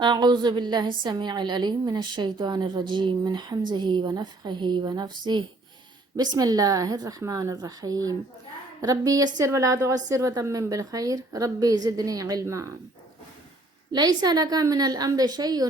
اعوذ باللہ السمیع العلیم من الشیطان الرجیم من حمزہ ونفخہ ونفثہ بسم اللہ الرحمن الرحیم ربی یسر ولا تعسر وتمم بالخیر ربی زدنی علما لیس لک من الامر شیء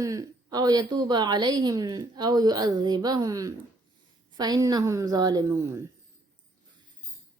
او یتوب علیہم او یعذبہم فانہم ظالمون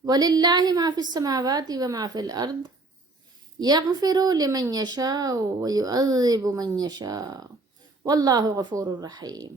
وللہ ما فی السماوات وما فی الارض یغفر لمن یشاء ویعذب من یشاء واللہ غفور الرحیم۔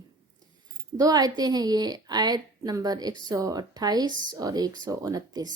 دو آیتیں ہیں یہ، آیت نمبر 128 اور 129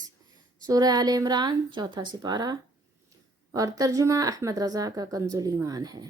سورہ آل عمران، چوتھا سپارہ، اور ترجمہ احمد رضا کا کنز الایمان ہے۔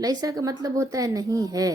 لیسا کا مطلب ہوتا ہے نہیں ہے،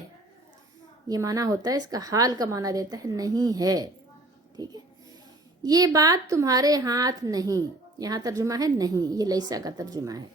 یہ معنی ہوتا ہے، اس کا حال کا معنی دیتا ہے نہیں ہے، ٹھیک ہے۔ یہ بات تمہارے ہاتھ نہیں، یہاں ترجمہ ہے نہیں، یہ لیسا کا ترجمہ ہے۔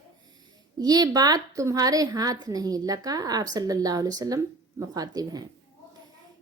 یہ بات تمہارے ہاتھ نہیں، لکا آپ صلی اللہ علیہ وسلم مخاطب ہیں،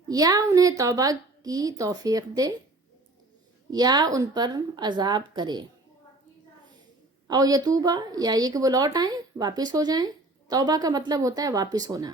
یا انہیں توبہ کی توفیق دے یا ان پر عذاب کرے، او یتوبہ، یا یہ کہ وہ لوٹ آئیں، واپس ہو جائیں۔ توبہ کا مطلب ہوتا ہے واپس ہونا،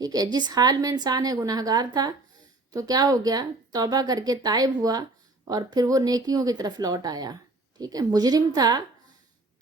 ٹھیک ہے۔ جس حال میں انسان ہے، گناہ گار تھا، تو کیا ہو گیا، توبہ کر کے تائب ہوا اور پھر وہ نیکیوں کی طرف لوٹ آیا، ٹھیک ہے۔ مجرم تھا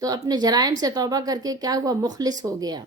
تو اپنے جرائم سے توبہ کر کے کیا ہوا، مخلص ہو گیا،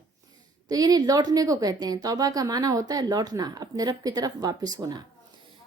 تو یعنی لوٹنے کو کہتے ہیں۔ توبہ کا معنی ہوتا ہے لوٹنا، اپنے رب کی طرف واپس ہونا،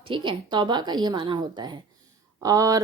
ٹھیک ہے۔ توبہ کا یہ معنی ہوتا ہے، اور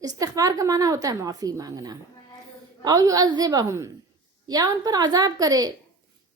استغفار کا معنی ہوتا ہے معافی مانگنا۔ او یعذبہم، یا ان پر عذاب کرے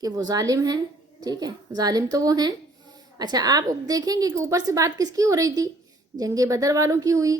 کہ وہ ظالم ہیں، ٹھیک ہے، ظالم تو وہ ہیں۔ اچھا، آپ اب دیکھیں گے کہ اوپر سے بات کس کی ہو رہی تھی، جنگ بدر والوں کی ہوئی،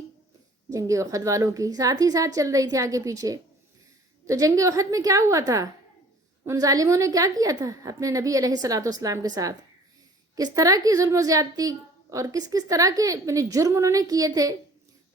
جنگ احد والوں کی ساتھ ہی ساتھ چل رہی تھی آگے پیچھے۔ تو جنگ احد میں کیا ہوا تھا، ان ظالموں نے کیا کیا تھا اپنے نبی علیہ الصلوۃ والسلام کے ساتھ، کس طرح کی ظلم و زیادتی اور کس طرح کے یعنی جرم انہوں نے کیے تھے،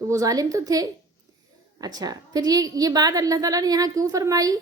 تو وہ ظالم تو تھے۔ اچھا، پھر یہ بات اللہ تعالیٰ نے یہاں کیوں فرمائی،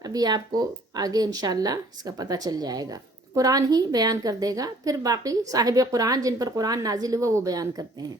ابھی آپ کو آگے انشاءاللہ اس کا پتہ چل جائے گا، قرآن ہی بیان کر دے گا، پھر باقی صاحب قرآن جن پر قرآن نازل ہوا وہ بیان کرتے ہیں۔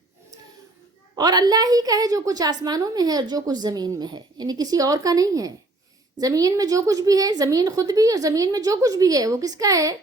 اور اللہ ہی کا ہے جو کچھ آسمانوں میں ہے اور جو کچھ زمین میں ہے، یعنی کسی اور کا نہیں ہے۔ زمین میں جو کچھ بھی ہے، زمین خود بھی، اور زمین میں جو کچھ بھی ہے وہ کس کا ہے،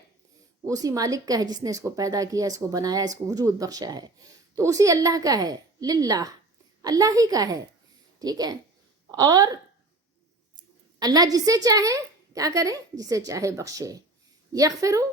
وہ اسی مالک کا ہے جس نے اس کو پیدا کیا، اس کو بنایا، اس کو وجود بخشا ہے، تو اسی اللہ کا ہے، للہ، اللہ ہی کا ہے، ٹھیک ہے۔ اور اللہ جسے چاہے کیا کرے، جسے چاہے بخشے، یغفرو،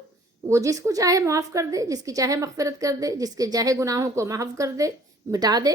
وہ جس کو چاہے معاف کر دے، جس کی چاہے مغفرت کر دے، جس کے چاہے گناہوں کو محو کر دے، مٹا دے،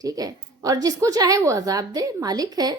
ٹھیک ہے، اور جس کو چاہے وہ عذاب دے، مالک ہے،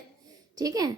ٹھیک ہے۔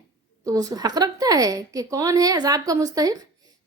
تو اس کو حق رکھتا ہے کہ کون ہے عذاب کا مستحق،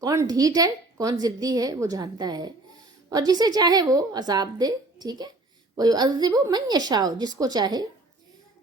کون ڈھیٹ ہے، کون ضدی ہے، وہ جانتا ہے، اور جسے چاہے وہ عذاب دے، ٹھیک ہے۔ وَيُعَذِّبُ مَن يَشَاءُ، جس کو چاہے۔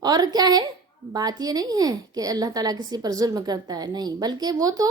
اور کیا ہے، بات یہ نہیں ہے کہ اللہ تعالیٰ کسی پر ظلم کرتا ہے، نہیں، بلکہ وہ تو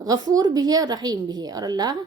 غفور بھی ہے اور رحیم بھی ہے، اور اللہ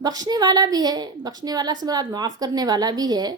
بخشنے والا بھی ہے، بخشنے والا سے مراد معاف کرنے والا بھی ہے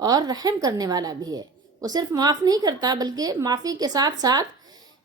اور رحم کرنے والا بھی ہے۔ وہ صرف معاف نہیں کرتا بلکہ معافی کے ساتھ ساتھ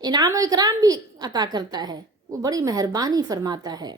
انعام و اکرام بھی عطا کرتا ہے، وہ بڑی مہربانی فرماتا ہے۔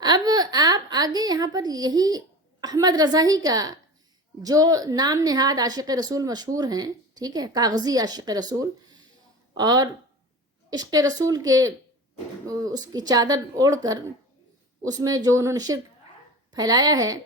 اب آپ آگے یہاں پر یہی احمد رضا ہی کا جو نام نہاد عاشق رسول مشہور ہیں، ٹھیک ہے، کاغذی عاشق رسول، اور عشق رسول کے اس کی چادر اوڑھ کر اس میں جو انہوں نے شرک پھیلایا ہے،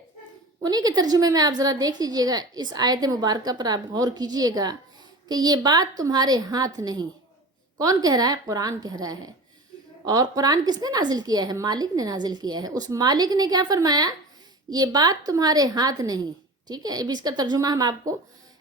انہی کے ترجمے میں آپ ذرا دیکھ لیجئے گا، اس آیت مبارکہ پر آپ غور کیجئے گا کہ یہ بات تمہارے ہاتھ نہیں، کون کہہ رہا ہے، قرآن کہہ رہا ہے۔ اور قرآن کس نے نازل کیا ہے، مالک نے نازل کیا ہے۔ اس مالک نے کیا فرمایا، یہ بات تمہارے ہاتھ نہیں، ٹھیک ہے۔ ابھی اس کا ترجمہ ہم آپ کو،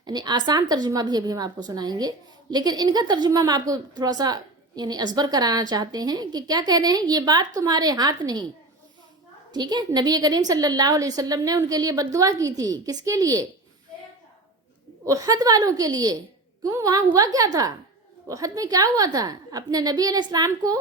یعنی آسان ترجمہ بھی ابھی ہم آپ کو سنائیں گے، لیکن ان کا ترجمہ ہم آپ کو تھوڑا سا یعنی ازبر کرانا چاہتے ہیں کہ کیا کہہ رہے ہیں، یہ بات تمہارے ہاتھ نہیں، ٹھیک ہے۔ نبی کریم صلی اللہ علیہ وسلم نے ان کے لیے بد دعا کی تھی، کس کے لیے، احد والوں کے لیے۔ کیوں، وہاں ہوا کیا تھا، احد میں کیا ہوا تھا، اپنے نبی علیہ السلام کو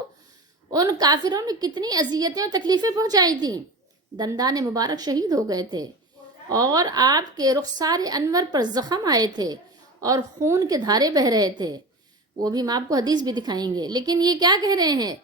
ان کافروں نے کتنی اذیتیں اور تکلیفیں پہنچائی تھیں، دندان مبارک شہید ہو گئے تھے، اور آپ کے رخسار انور پر زخم آئے تھے اور خون کے دھارے بہہ رہے تھے، وہ بھی ہم آپ کو حدیث بھی دکھائیں گے۔ لیکن یہ کیا کہہ رہے ہیں،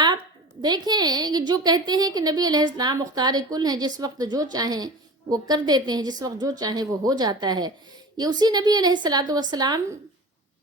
آپ دیکھیں کہ جو کہتے ہیں کہ نبی علیہ السلام مختار کل ہیں، جس وقت جو چاہیں وہ کر دیتے ہیں، جس وقت جو چاہیں وہ ہو جاتا ہے، یہ اسی نبی علیہ السلام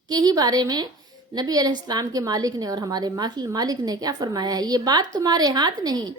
کے ہی بارے میں نبی علیہ السلام کے مالک نے اور ہمارے مالک نے کیا فرمایا ہے، یہ بات تمہارے ہاتھ نہیں،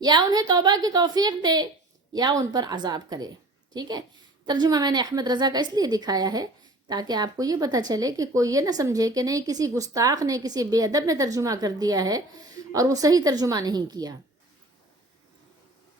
یا انہیں توبہ کی توفیق دے یا ان پر عذاب کرے. ٹھیک ہے. ترجمہ میں نے احمد رضا کا اس لیے دکھایا ہے تاکہ آپ کو یہ پتہ چلے کہ کوئی یہ نہ سمجھے کہ نہیں کسی گستاخ نے، کسی بے ادب نے ترجمہ کر دیا ہے اور وہ صحیح ترجمہ نہیں کیا.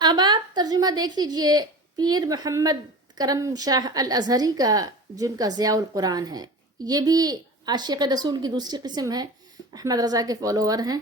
اب آپ ترجمہ دیکھ لیجئے پیر محمد کرم شاہ الازہری کا، جن کا ضیاء القرآن ہے. یہ بھی عاشق رسول کی دوسری قسم ہے، احمد رضا کے فالوور ہیں،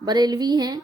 بریلوی ہیں.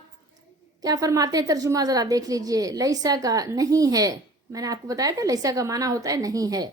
کیا فرماتے ہیں ترجمہ ذرا دیکھ لیجئے. لیسا کا نہیں ہے، میں نے آپ کو بتایا تھا لیسا کا معنی ہوتا ہے نہیں ہے،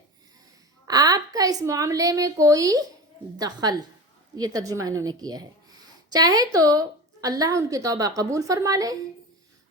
آپ کا اس معاملے میں کوئی دخل. یہ ترجمہ انہوں نے کیا ہے. چاہے تو اللہ ان کی توبہ قبول فرما لے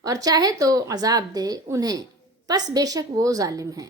اور چاہے تو عذاب دے انہیں، پس بے شک وہ ظالم ہیں.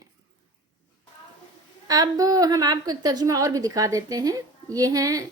اب ہم آپ کو ایک ترجمہ اور بھی دکھا دیتے ہیں. یہ ہیں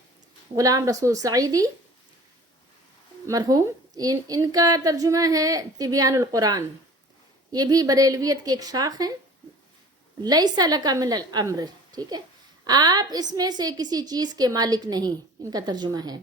غلام رسول سعیدی مرحوم، ان کا ترجمہ ہے تبیان القرآن. یہ بھی بریلویت کے ایک شاخ ہیں. لیس لک من الامر، ٹھیک ہے، آپ اس میں سے کسی چیز کے مالک نہیں، ان کا ترجمہ ہے.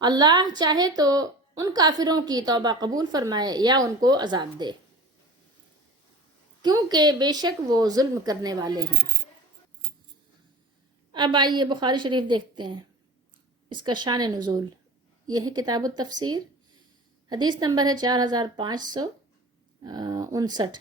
اللہ چاہے تو ان کافروں کی توبہ قبول فرمائے یا ان کو عذاب دے، کیونکہ بے شک وہ ظلم کرنے والے ہیں. اب آئیے بخاری شریف دیکھتے ہیں، اس کا شان نزول. یہ ہے کتاب التفسیر، حدیث نمبر ہے 4559.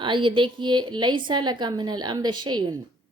آئیے دیکھیے، لیس لک من الامر شیء،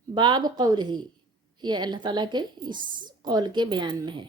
باب قولہ، یہ اللہ تعالیٰ کے اس قول کے بیان میں ہے.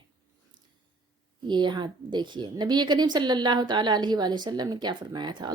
یہ یہاں دیکھیے نبی کریم صلی اللہ تعالیٰ علیہ وآلہ وسلم نے کیا فرمایا تھا.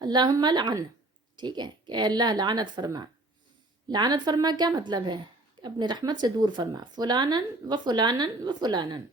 اللہم لعن، ٹھیک ہے، کہ اے اللہ لعنت فرما. لعنت فرما کیا مطلب ہے؟ اپنی رحمت سے دور فرما. فلانن و فلانن و فلانن،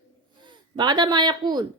بعد ما یقول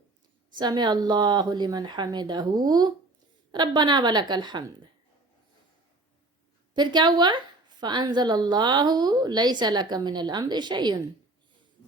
سمع اللہ لمن حمدہ ربنا ولک الحمد. پھر کیا ہوا؟ فانزل اللہ لیس لک من الامر شیء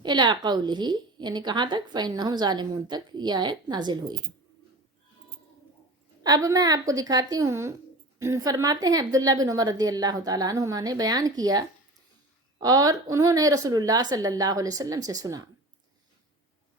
الی قولہ، یعنی کہاں تک؟ فانہم ظالمون تک یہ آیت نازل ہوئی. اب میں آپ کو دکھاتی ہوں. فرماتے ہیں عبداللہ بن عمر رضی اللہ تعالیٰ عنہما نے بیان کیا اور انہوں نے رسول اللہ صلی اللہ علیہ وسلم سے سنا.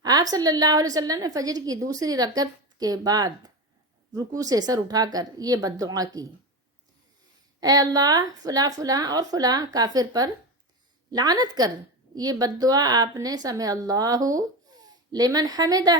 آپ صلی اللہ علیہ وسلم نے فجر کی دوسری رکعت کے بعد رکوع سے سر اٹھا کر یہ بد دعا کی، اے اللہ فلاں فلاں اور فلاں کافر پر لعنت کر. یہ بد دعا آپ نے سمع اللہ لمن حمدہ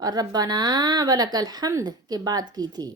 اور ربنا ولک الحمد کے بعد کی تھی.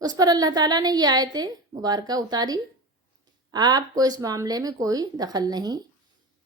اس پر اللہ تعالیٰ نے یہ آیت مبارکہ اتاری، آپ کو اس معاملے میں کوئی دخل نہیں،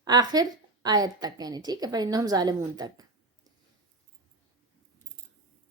آخر آیت تک، یعنی ٹھیک ہے، فإنہم ظالمون تک.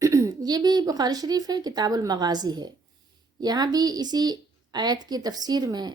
یہ بھی بخاری شریف ہے، کتاب المغازی ہے. یہاں بھی اسی آیت کی تفسیر میں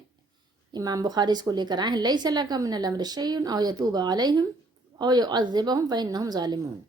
امام بخاری اس کو لے کر آئے ہیں، لیس لک من الامر شیء او یتوب علیہم او یعذبہم فإنہم ظالمون.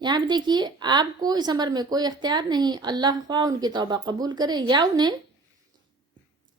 یہاں بھی دیکھیے، آپ کو اس امر میں کوئی اختیار نہیں، اللہ خواہ ان کی توبہ قبول کرے یا انہیں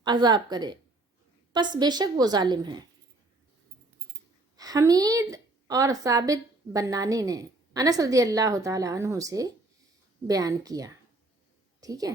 عذاب کرے، پس بے شک وہ ظالم ہیں. حمید اور ثابت بنانی نے انس رضی اللہ تعالی عنہ سے بیان کیا، ٹھیک ہے،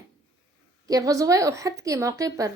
کہ غزوہ احد کے موقع پر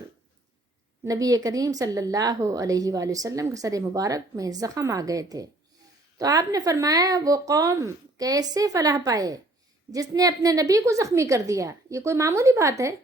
نبی کریم صلی اللہ علیہ وآلہ وسلم کے سر مبارک میں زخم آ گئے تھے، تو آپ نے فرمایا وہ قوم کیسے فلاح پائے جس نے اپنے نبی کو زخمی کر دیا. یہ کوئی معمولی بات ہے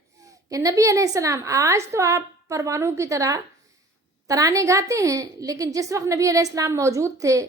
کہ نبی علیہ السلام، آج تو آپ پروانوں کی طرح ترانے گاتے ہیں، لیکن جس وقت نبی علیہ السلام موجود تھے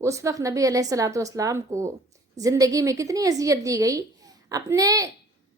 اس وقت نبی علیہ السلام کو زندگی میں کتنی اذیت دی گئی، اپنے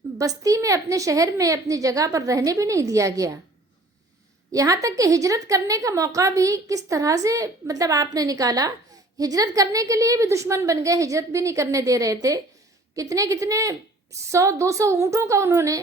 بستی میں، اپنے شہر میں، اپنی جگہ پر رہنے بھی نہیں دیا گیا، یہاں تک کہ ہجرت کرنے کا موقع بھی کس طرح سے مطلب آپ نے نکالا. ہجرت کرنے کے لیے بھی دشمن بن گئے، ہجرت بھی نہیں کرنے دے رہے تھے. کتنے 100-200 اونٹوں کا انہوں نے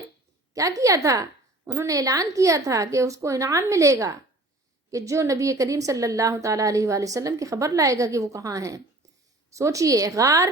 کیا کیا تھا؟ انہوں نے اعلان کیا تھا کہ اس کو انعام ملے گا کہ جو نبی کریم صلی اللہ تعالیٰ علیہ وآلہ وسلم کی خبر لائے گا کہ وہ کہاں ہیں. سوچئے، غار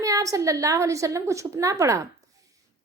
میں آپ صلی اللہ علیہ وسلم کو چھپنا پڑا،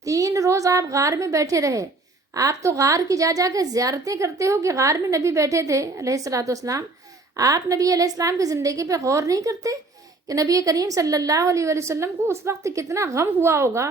3 روز آپ غار میں بیٹھے رہے. آپ تو غار کی جا کے زیارتیں کرتے ہو کہ غار میں نبی بیٹھے تھے علیہ السلام. آپ نبی علیہ السلام کی زندگی پہ غور نہیں کرتے کہ نبی کریم صلی اللہ علیہ وآلہ وسلم کو اس وقت کتنا غم ہوا ہوگا،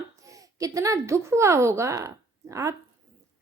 کتنا دکھ ہوا ہوگا، آپ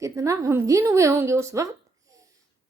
کتنا غمگین ہوئے ہوں گے اس وقت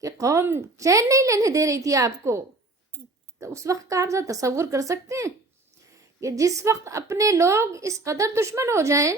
کہ قوم چین نہیں لینے دے رہی تھی آپ کو. تو اس وقت کا آپ ذرا تصور کر سکتے ہیں کہ جس وقت اپنے لوگ اس قدر دشمن ہو جائیں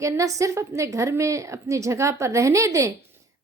کہ نہ صرف اپنے گھر میں اپنی جگہ پر رہنے دیں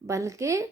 بلکہ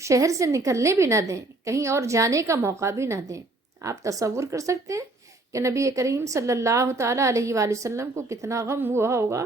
شہر سے نکلنے بھی نہ دیں، کہیں اور جانے کا موقع بھی نہ دیں۔ آپ تصور کر سکتے ہیں کہ نبی کریم صلی اللہ تعالیٰ علیہ وآلہ وسلم کو کتنا غم ہوا ہوگا،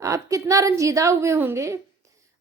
آپ کتنا رنجیدہ ہوئے ہوں گے،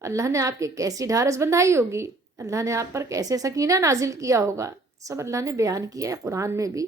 اللہ نے آپ کی کیسی ڈھارس بندھائی ہوگی، اللہ نے آپ پر کیسے سکینہ نازل کیا ہوگا، سب اللہ نے بیان کیا ہے قرآن میں بھی۔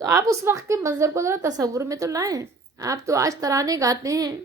تو آپ اس وقت کے منظر کو ذرا تصور میں تو لائیں۔ آپ تو آج ترانے گاتے ہیں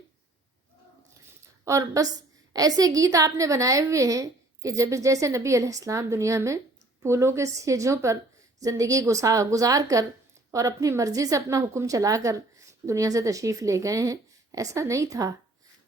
اور بس ایسے گیت آپ نے بنائے ہوئے ہیں کہ جب جیسے نبی علیہ السلام دنیا میں پھولوں کے سیجوں پر زندگی گزار کر اور اپنی مرضی سے اپنا حکم چلا کر دنیا سے تشریف لے گئے ہیں، ایسا نہیں تھا۔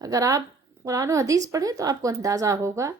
اگر آپ قرآن و حدیث پڑھیں تو آپ کو اندازہ ہوگا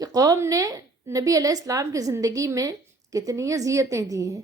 کہ قوم نے نبی علیہ السلام کی زندگی میں کتنی اذیتیں دی ہیں،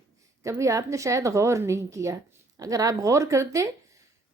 کبھی آپ نے شاید غور نہیں کیا۔ اگر آپ غور کرتے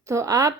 تو آپ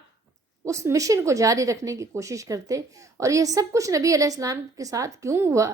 اس مشن کو جاری رکھنے کی کوشش کرتے، اور یہ سب کچھ نبی علیہ السلام کے ساتھ کیوں ہوا؟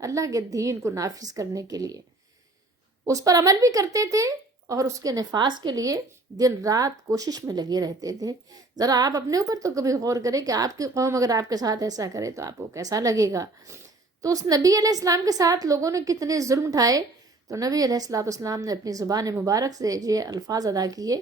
اللہ کے دین کو نافذ کرنے کے لیے، اس پر عمل بھی کرتے تھے اور اس کے نفاذ کے لیے دن رات کوشش میں لگے رہتے تھے۔ ذرا آپ اپنے اوپر تو کبھی غور کریں کہ آپ کی قوم اگر آپ کے ساتھ ایسا کرے تو آپ کو کیسا لگے گا۔ تو اس نبی علیہ السلام کے ساتھ لوگوں نے کتنے ظلم اٹھائے، تو نبی علیہ السلام نے اپنی زبان مبارک سے یہ الفاظ ادا کیے۔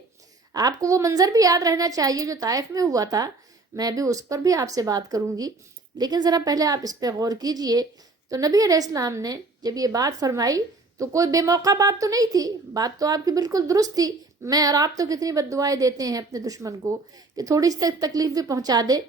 آپ کو وہ منظر بھی یاد رہنا چاہیے جو طائف میں ہوا تھا، میں بھی اس پر بھی آپ سے بات کروں گی، لیکن ذرا پہلے آپ اس پہ غور کیجئے۔ تو نبی علیہ السلام نے جب یہ بات فرمائی تو کوئی بے موقع بات تو نہیں تھی، بات تو آپ کی بالکل درست تھی۔ میں اور آپ تو کتنی بد دعائیں دیتے ہیں اپنے دشمن کو کہ تھوڑی سی تکلیف بھی پہنچا دے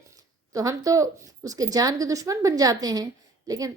تو ہم تو اس کے جان کے دشمن بن جاتے ہیں، لیکن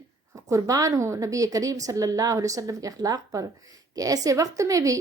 قربان ہو نبی کریم صلی اللہ علیہ وسلم کے اخلاق پر کہ ایسے وقت میں بھی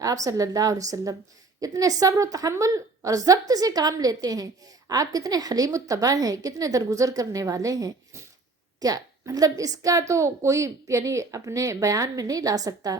آپ صلی اللہ علیہ وسلم کتنے صبر و تحمل اور ضبط سے کام لیتے ہیں، آپ کتنے حلیم الطبع ہیں، کتنے درگزر کرنے والے ہیں۔ کیا مطلب اس کا تو کوئی یعنی اپنے بیان میں نہیں لا سکتا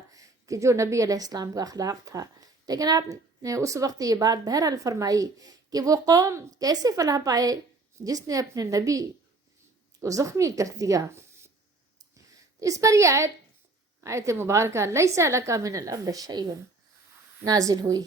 کہ جو نبی علیہ السلام کا اخلاق تھا۔ لیکن آپ نے اس وقت یہ بات بہرحال فرمائی کہ وہ قوم کیسے فلاح پائے جس نے اپنے نبی کو زخمی کر دیا۔ اس پر یہ آیت مبارکہ لیس لک من الامر شیء نازل ہوئی۔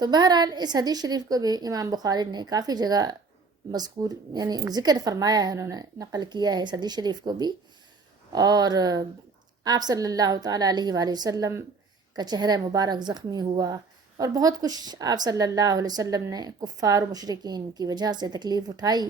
تو بہرحال اس حدیث شریف کو بھی امام بخاری نے کافی جگہ مذکور یعنی ذکر فرمایا ہے، انہوں نے نقل کیا ہے اس حدیث شریف کو بھی، اور آپ صلی اللہ تعالیٰ علیہ وآلہ وسلم کا چہرہ مبارک زخمی ہوا اور بہت کچھ آپ صلی اللہ علیہ وسلم نے کفار و مشرکین کی وجہ سے تکلیف اٹھائی۔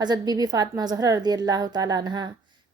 حضرت بی بی فاطمہ زہرا رضی اللہ تعالیٰ عنہ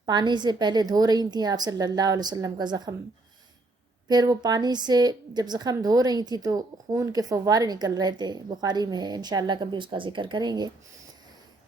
پانی سے پہلے دھو رہی تھیں آپ صلی اللہ علیہ وسلم کا زخم، پھر وہ پانی سے جب زخم دھو رہی تھی تو خون کے فوارے نکل رہے تھے، بخاری میں ہے، انشاءاللہ کبھی اس کا ذکر کریں گے۔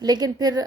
لیکن پھر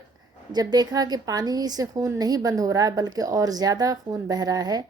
جب دیکھا کہ پانی سے خون نہیں بند ہو رہا ہے بلکہ اور زیادہ خون بہہ رہا ہے،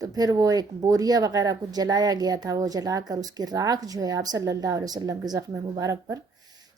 تو پھر وہ ایک بوریا وغیرہ کچھ جلایا گیا تھا، وہ جلا کر اس کی راکھ جو ہے آپ صلی اللہ علیہ وسلم کے زخم مبارک پر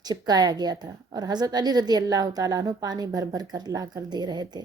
چپکایا گیا تھا، اور حضرت علی رضی اللہ تعالیٰ عنہ پانی بھر بھر کر لا کر دے رہے تھے۔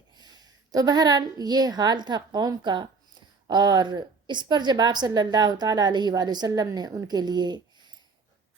تو بہرحال یہ حال تھا قوم کا، اور اس پر جب آپ صلی اللہ تعالیٰ علیہ وآلہ وسلم نے ان کے لیے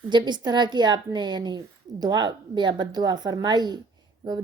جب اس طرح کی آپ نے یعنی دعا یا بد دعا فرمائی،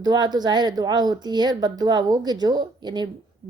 دعا تو ظاہر دعا ہوتی ہے، بد دعا وہ کہ جو یعنی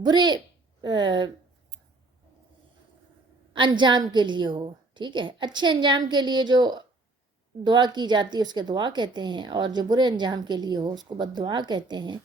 برے انجام کے لیے ہو، ٹھیک ہے، اچھے انجام کے لیے جو دعا کی جاتی ہے اس کے دعا کہتے ہیں، اور جو برے انجام کے لیے ہو اس کو بد دعا کہتے ہیں۔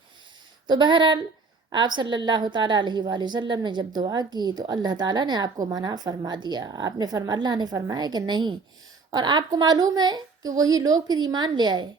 تو بہرحال آپ صلی اللہ تعالیٰ علیہ وآلہ وسلم نے جب دعا کی تو اللہ تعالیٰ نے آپ کو منع فرما دیا، اللہ نے فرمایا کہ نہیں، اور آپ کو معلوم ہے کہ وہی لوگ پھر ایمان لے آئے،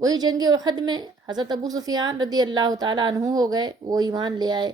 وہی جنگ احد میں حضرت ابو سفیان رضی اللہ تعالیٰ عنہ ہو گئے، وہ ایمان لے آئے،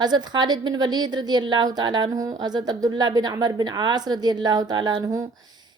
حضرت خالد بن ولید رضی اللہ تعالیٰ عنہ، حضرت عبداللہ بن عمر بن عاص رضی اللہ تعالیٰ عنہ،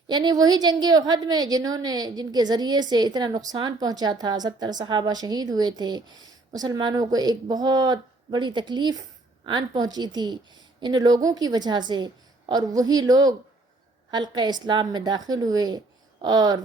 یعنی وہی جنگ احد میں جن کے ذریعے سے اتنا نقصان پہنچا تھا، 70 صحابہ شہید ہوئے تھے، مسلمانوں کو ایک بہت بڑی تکلیف آن پہنچی تھی ان لوگوں کی وجہ سے، اور وہی لوگ حلقہ اسلام میں داخل ہوئے اور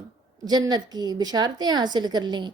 جنت کی بشارتیں حاصل کر لیں۔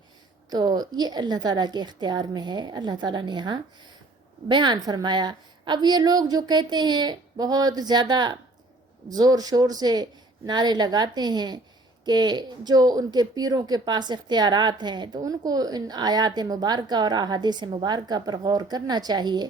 تو یہ اللہ تعالیٰ کے اختیار میں ہے، اللہ تعالیٰ نے یہاں بیان فرمایا۔ اب یہ لوگ جو کہتے ہیں بہت زیادہ زور شور سے نعرے لگاتے ہیں کہ جو ان کے پیروں کے پاس اختیارات ہیں، تو ان کو ان آیات مبارکہ اور احادیث مبارکہ پر غور کرنا چاہیے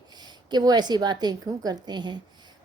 کہ وہ ایسی باتیں کیوں کرتے ہیں۔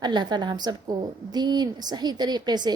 اللہ تعالی ہم سب کو دین صحیح طریقے سے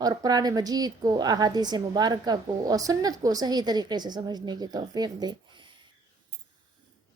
اور قرآن مجید کو، احادیث مبارکہ کو اور سنت کو صحیح طریقے سے سمجھنے کی توفیق دے۔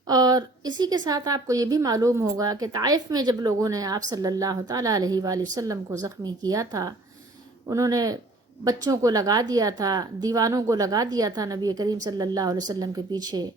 اور اسی کے ساتھ آپ کو یہ بھی معلوم ہوگا کہ طائف میں جب لوگوں نے آپ صلی اللہ تعالیٰ علیہ وآلہ وسلم کو زخمی کیا تھا، انہوں نے بچوں کو لگا دیا تھا، دیوانوں کو لگا دیا تھا نبی کریم صلی اللہ علیہ وسلم کے پیچھے،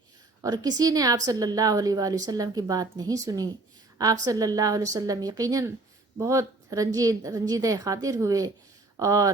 اور کسی نے آپ صلی اللہ علیہ وآلہ وسلم کی بات نہیں سنی۔ آپ صلی اللہ علیہ وسلم یقیناً بہت رنجیدہ خاطر ہوئے، اور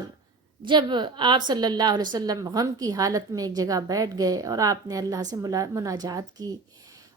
جب آپ صلی اللہ علیہ وسلم غم کی حالت میں ایک جگہ بیٹھ گئے اور آپ نے اللہ سے مناجات کی،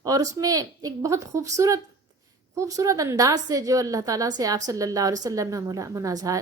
اور اس میں ایک بہت خوبصورت انداز سے جو اللہ تعالیٰ سے آپ صلی اللہ علیہ وسلم نے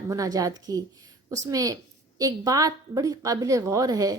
مناجات کی، اس میں ایک بات بڑی قابل غور ہے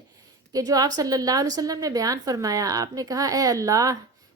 کہ جو آپ صلی اللہ علیہ وسلم نے بیان فرمایا۔ آپ نے کہا اے اللہ،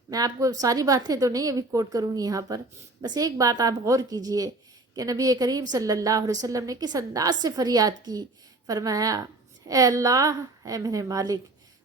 میں آپ کو ساری باتیں تو نہیں ابھی کوٹ کروں گی یہاں پر، بس ایک بات آپ غور کیجئے کہ نبی کریم صلی اللہ علیہ وسلم نے کس انداز سے فریاد کی۔ فرمایا اے اللہ، اے میرے مالک،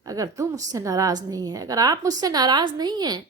اگر تم مجھ سے ناراض نہیں ہے، اگر آپ مجھ سے ناراض نہیں ہیں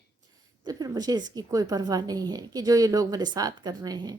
تو پھر مجھے اس کی کوئی پرواہ نہیں ہے کہ جو یہ لوگ میرے ساتھ کر رہے ہیں۔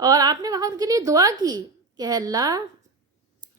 اور آپ نے وہاں ان کے لیے دعا کی کہ اے اللہ،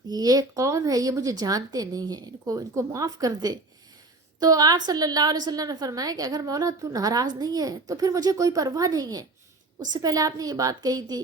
یہ قوم ہے، یہ مجھے جانتے نہیں ہیں، ان کو معاف کر دے۔ تو آپ صلی اللہ علیہ وسلم نے فرمایا کہ اگر مولا تو ناراض نہیں ہے تو پھر مجھے کوئی پرواہ نہیں ہے۔ اس سے پہلے آپ نے یہ بات کہی تھی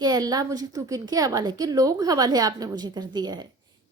کہ اے اللہ، مجھے تو کن کے حوالے، کن لوگوں کے حوالے آپ نے مجھے کر دیا ہے۔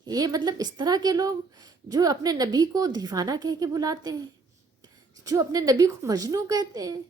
یہ مطلب اس طرح کے لوگ جو اپنے نبی کو دیوانہ کہہ کے بلاتے ہیں، جو اپنے نبی کو مجنوں کہتے ہیں،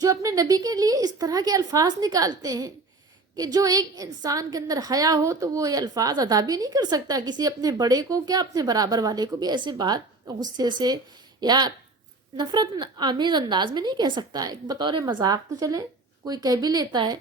جو اپنے نبی کے لیے اس طرح کے الفاظ نکالتے ہیں کہ جو ایک انسان کے اندر حیا ہو تو وہ یہ الفاظ ادا بھی نہیں کر سکتا، کسی اپنے بڑے کو کیا اپنے برابر والے کو بھی ایسے بات غصے سے یا نفرت آمیز انداز میں نہیں کہہ سکتا ہے۔ بطور مذاق تو چلے کوئی کہہ بھی لیتا ہے،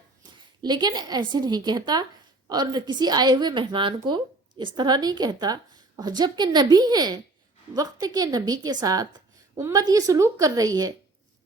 لیکن ایسے نہیں کہتا، اور کسی آئے ہوئے مہمان کو اس طرح نہیں کہتا۔ اور جب کہ نبی ہیں، وقت کے نبی کے ساتھ امت یہ سلوک کر رہی ہے،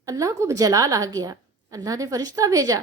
اللہ کو جلال آ گیا، اللہ نے فرشتہ بھیجا،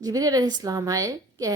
جبریل علیہ السلام آئے کہ اے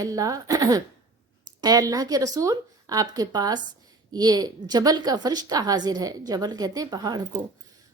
اللہ کے رسول، آپ کے پاس یہ جبل کا فرشتہ حاضر ہے۔ جبل کہتے ہیں پہاڑ کو،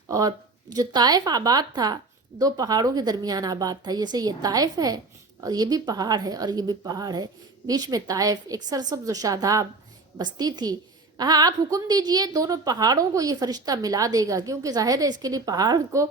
اور جو طائف آباد تھا، دو پہاڑوں کے درمیان آباد تھا، جیسے یہ طائف ہے اور یہ بھی پہاڑ ہے اور یہ بھی پہاڑ ہے، بیچ میں طائف ایک سرسبز و شاداب بستی تھی۔ آپ حکم دیجئے، دونوں پہاڑوں کو یہ فرشتہ ملا دے گا، کیونکہ ظاہر ہے اس کے لیے پہاڑ کو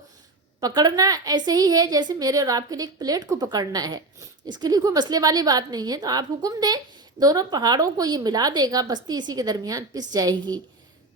پکڑنا ایسے ہی ہے جیسے میرے اور آپ کے لیے ایک پلیٹ کو پکڑنا ہے، اس کے لیے کوئی مسئلے والی بات نہیں ہے۔ تو آپ حکم دیں، دونوں پہاڑوں کو یہ ملا دے گا، بستی اسی کے درمیان پس جائے گی۔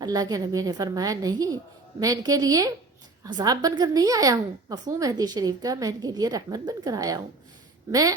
اللہ کے نبی نے فرمایا نہیں، میں ان کے لیے عذاب بن کر نہیں آیا ہوں، مفہوم حدیث شریف کا، میں ان کے لیے رحمت بن کر آیا ہوں۔ میں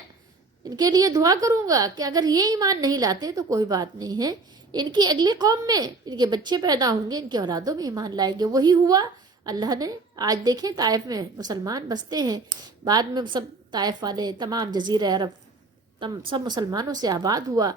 ان کے لیے دعا کروں گا کہ اگر یہ ایمان نہیں لاتے تو کوئی بات نہیں ہے، ان کی اگلی قوم میں ان کے بچے پیدا ہوں گے، ان کے اولادوں میں ایمان لائیں گے۔ وہی ہوا، اللہ نے آج دیکھیں طائف میں مسلمان بستے ہیں، بعد میں سب طائف والے تمام جزیرہ عرب سب مسلمانوں سے آباد ہوا۔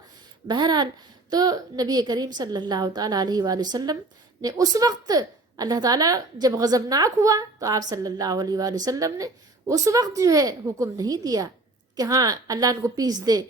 بہرحال تو نبی کریم صلی اللہ تعالیٰ علیہ وآلہ وسلم نے اس وقت، اللہ تعالیٰ جب غضبناک ہوا تو آپ صلی اللہ علیہ وآلہ وسلم نے اس وقت جو ہے حکم نہیں دیا کہ ہاں اللہ ان کو پیس دے،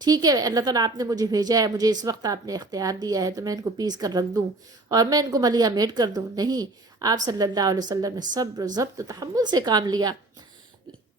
ٹھیک ہے اللہ تعالیٰ آپ نے مجھے بھیجا ہے، مجھے اس وقت آپ نے اختیار دیا ہے تو میں ان کو پیس کر رکھ دوں اور میں ان کو ملیح میٹ کر دوں۔ نہیں، آپ صلی اللہ علیہ وسلم نے صبر، ضبط، تحمل سے کام لیا۔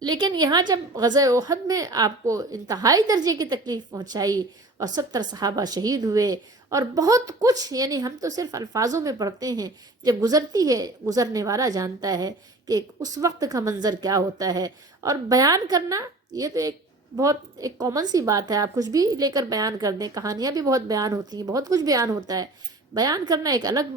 لیکن یہاں جب غزوہ احد میں آپ کو انتہائی درجے کی تکلیف پہنچائی اور 70 صحابہ شہید ہوئے اور بہت کچھ، یعنی ہم تو صرف الفاظوں میں پڑھتے ہیں، جب گزرتی ہے گزرنے والا جانتا ہے کہ اس وقت کا منظر کیا ہوتا ہے۔ اور بیان کرنا یہ تو ایک کامن سی بات ہے، آپ کچھ بھی لے کر بیان کر دیں، کہانیاں بھی بہت بیان ہوتی ہیں، بہت کچھ بیان ہوتا ہے، بیان کرنا ایک الگ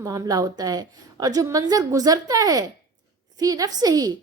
معاملہ ہوتا ہے، اور جو منظر گزرتا ہے فی نفس ہی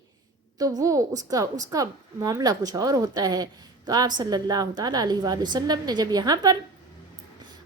تو وہ اس کا معاملہ کچھ اور ہوتا ہے۔ تو آپ صلی اللہ تعالیٰ علیہ وآلہ وسلم نے جب یہاں پر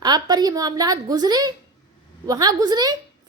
آپ پر یہ معاملات گزرے، وہاں گزرے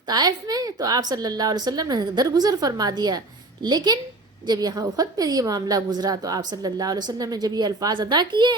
طائف میں، تو آپ صلی اللہ علیہ وسلم نے درگزر فرما دیا۔ لیکن جب یہاں احد پر یہ معاملہ گزرا تو آپ صلی اللہ علیہ وسلم نے جب یہ الفاظ ادا کیے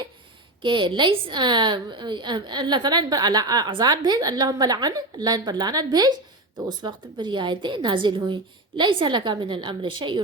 کہ اللہ تعالیٰ ان پر عذاب بھیج، اللہم لعن، اللہ ان پر لعنت بھیج، تو اس وقت پر یہ آیتیں نازل ہوئیں، لیس لک من الامر شیء۔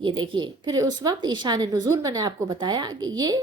یہ دیکھیے پھر اس وقت شان نزول میں نے آپ کو بتایا کہ یہ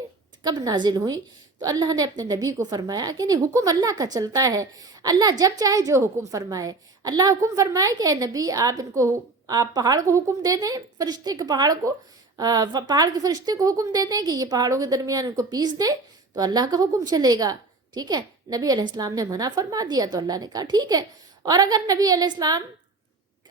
کب نازل ہوئی، تو اللہ نے اپنے نبی کو فرمایا کہ نہیں، حکم اللہ کا چلتا ہے، اللہ جب چاہے جو حکم فرمائے، اللہ حکم فرمائے کہ اے نبی آپ پہاڑ کو حکم دے دیں، فرشتے کے پہاڑ کو، پہاڑ کے فرشتے کو حکم دے دیں کہ یہ پہاڑوں کے درمیان ان کو پیس دے تو اللہ کا حکم چلے گا. ٹھیک ہے, نبی علیہ السلام نے منع فرما دیا تو اللہ نے کہا ٹھیک ہے. اور اگر نبی علیہ السلام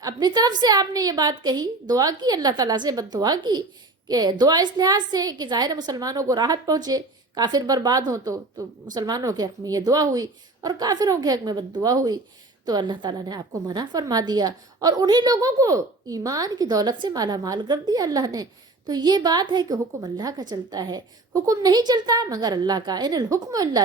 اپنی طرف سے آپ نے یہ بات کہی, دعا کی اللہ تعالیٰ سے, بد دعا کی, کہ دعا اس لحاظ سے کہ ظاہر مسلمانوں کو راحت پہنچے, کافر برباد ہوں تو مسلمانوں کے حق میں یہ دعا ہوئی اور کافروں کے حق میں بد دعا ہوئی, تو اللہ تعالیٰ نے آپ کو منع فرما دیا اور انہی لوگوں کو ایمان کی دولت سے مالا مال کر دیا اللہ نے. تو یہ بات ہے کہ حکم اللہ کا چلتا ہے, حکم نہیں چلتا مگر اللہ کا, ان الحکم الا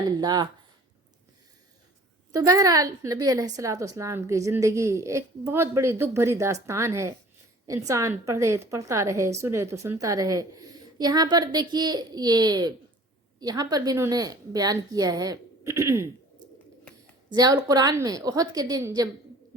للہ. تو بہرحال نبی علیہ الصلوۃ والسلام کی زندگی ایک بہت بڑی دکھ بھری داستان ہے. انسان پڑھے تو پڑھتا رہے, سنے تو سنتا رہے. یہاں پر دیکھیے, یہاں پر بھی انہوں نے بیان کیا ہے ضیاء القرآن میں, احد کے دن جب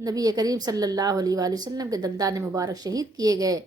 نبی کریم صلی اللہ علیہ وآلہ وسلم کے دندان مبارک شہید کیے گئے,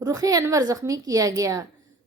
رخ انور زخمی کیا گیا,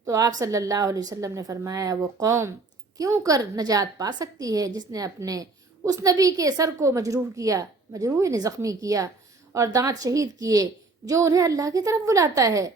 تو آپ صلی اللہ علیہ وسلم نے فرمایا وہ قوم کیوں کر نجات پا سکتی ہے جس نے اپنے اس نبی کے سر کو مجروح کیا, مجروح یعنی زخمی کیا, اور دانت شہید کیے جو انہیں اللہ کی طرف بلاتا ہے.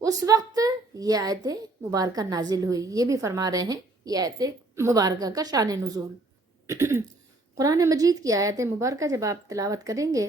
اس وقت یہ آیت مبارکہ نازل ہوئی. یہ بھی فرما رہے ہیں یہ آیت مبارکہ کا شان نزول. قرآن مجید کی آیت مبارکہ جب آپ تلاوت کریں گے,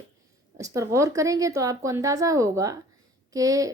اس پر غور کریں گے, تو آپ کو اندازہ ہوگا کہ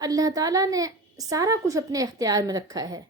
اللہ تعالیٰ نے سارا کچھ اپنے اختیار میں رکھا ہے.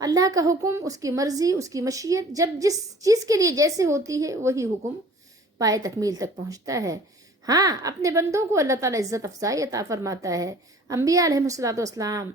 اللہ کا حکم, اس کی مرضی, اس کی مشیت, جب جس چیز کے لیے جیسے ہوتی ہے وہی حکم پائے تکمیل تک پہنچتا ہے. ہاں, اپنے بندوں کو اللہ تعالیٰ عزت افزائی عطا فرماتا ہے. انبیاء علیہ الصلوۃ والسلام,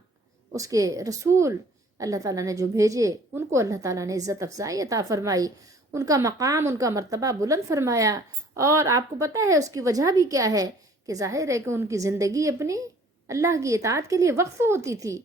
اس کے رسول اللہ تعالیٰ نے جو بھیجے, ان کو اللہ تعالیٰ نے عزت افزائی عطا فرمائی, ان کا مقام, ان کا مرتبہ بلند فرمایا. اور آپ کو پتہ ہے اس کی وجہ بھی کیا ہے, کہ ظاہر ہے کہ ان کی زندگی اپنی اللہ کی اطاعت کے لیے وقف ہوتی تھی.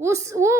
وہ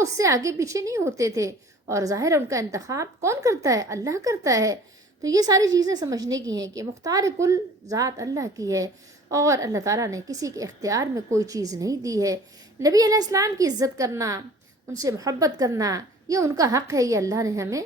اس سے آگے پیچھے نہیں ہوتے تھے. اور ظاہر ان کا انتخاب کون کرتا ہے؟ اللہ کرتا ہے. تو یہ ساری چیزیں سمجھنے کی ہیں کہ مختار کل ذات اللہ کی ہے, اور اللہ تعالیٰ نے کسی کے اختیار میں کوئی چیز نہیں دی ہے. نبی علیہ السلام کی عزت کرنا, ان سے محبت کرنا, یہ ان کا حق ہے. یہ اللہ نے ہمیں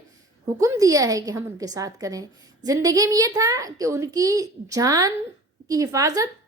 حکم دیا ہے کہ ہم ان کے ساتھ کریں. زندگی میں یہ تھا کہ ان کی جان کی حفاظت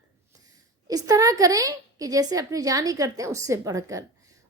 اس طرح کریں کہ جیسے اپنی جان ہی کرتے ہیں, اس سے بڑھ کر,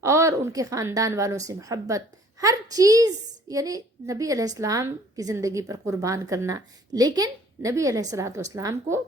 اور ان کے خاندان والوں سے محبت, ہر چیز یعنی نبی علیہ السلام کی زندگی پر قربان کرنا. لیکن نبی علیہ الصلوۃ والسلام کو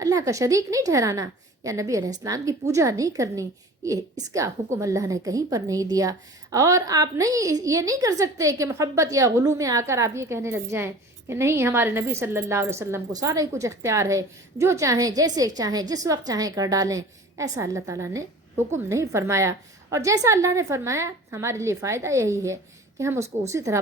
اللہ کا شریک نہیں ٹھہرانا, یا نبی علیہ السلام کی پوجا نہیں کرنی. یہ اس کا حکم اللہ نے کہیں پر نہیں دیا. اور آپ یہ نہیں کر سکتے کہ محبت یا غلو میں آ کر آپ یہ کہنے لگ جائیں کہ نہیں, ہمارے نبی صلی اللہ علیہ وسلم کو سارا ہی کچھ اختیار ہے, جو چاہیں جیسے چاہیں جس وقت چاہیں کر ڈالیں. ایسا اللہ تعالیٰ نے حکم نہیں فرمایا. اور جیسا اللہ نے فرمایا ہمارے لیے فائدہ یہی ہے کہ ہم اس کو اسی طرح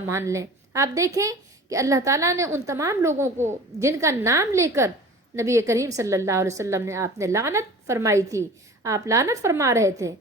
مان لیں. آپ دیکھیں کہ اللہ تعالیٰ نے ان تمام لوگوں کو جن کا نام لے کر نبی کریم صلی اللہ علیہ وسلم نے آپ نے لعنت فرمائی تھی, آپ لعنت فرما رہے تھے,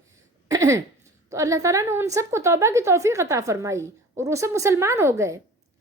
تو اللہ تعالیٰ نے ان سب کو توبہ کی توفیق عطا فرمائی اور وہ سب مسلمان ہو گئے.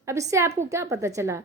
اب اس سے آپ کو کیا پتہ چلا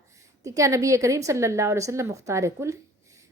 کہ کیا نبی کریم صلی اللہ علیہ وسلم مختار کل ہے؟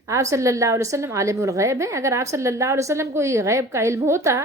آپ صلی اللہ علیہ وسلم عالم الغیب ہیں. اگر آپ صلی اللہ علیہ وسلم کو یہ غیب کا علم ہوتا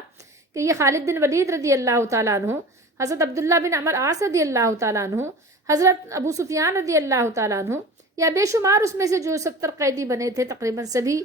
کہ یہ خالد بن ولید رضی اللہ تعالیٰ عنہ, حضرت عبداللہ بن عمر عاص رضی اللہ تعالیٰ عنہ, حضرت ابو سفیان رضی اللہ تعالیٰ عنہ, یا بے شمار اس میں سے جو 70 قیدی بنے تھے تقریباً سبھی,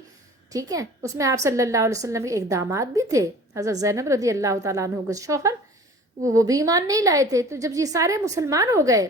ٹھیک ہے, اس میں آپ صلی اللہ علیہ وسلم کے ایک داماد بھی تھے, حضرت زینب رضی اللہ تعالیٰ عنہ کے شوہر, وہ بھی ایمان نہیں لائے تھے. تو جب یہ سارے مسلمان ہو گئے,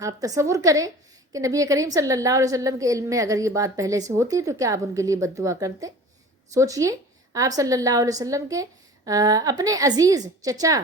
آپ تصور کریں کہ نبی کریم صلی اللہ علیہ وسلم کے علم میں اگر یہ بات پہلے سے ہوتی تو کیا آپ ان کے لیے بد دعا کرتے؟ سوچئے, آپ صلی اللہ علیہ وسلم کے اپنے عزیز چچا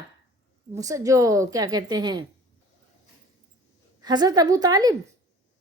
جو کیا کہتے ہیں حضرت ابو طالب,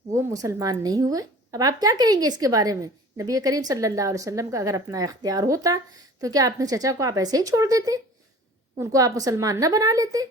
وہ مسلمان نہیں ہوئے. اب آپ کیا کہیں گے اس کے بارے میں؟ نبی کریم صلی اللہ علیہ وسلم کا اگر اپنا اختیار ہوتا تو کیا اپنے چچا کو آپ ایسے ہی چھوڑ دیتے, ان کو آپ مسلمان نہ بنا لیتے؟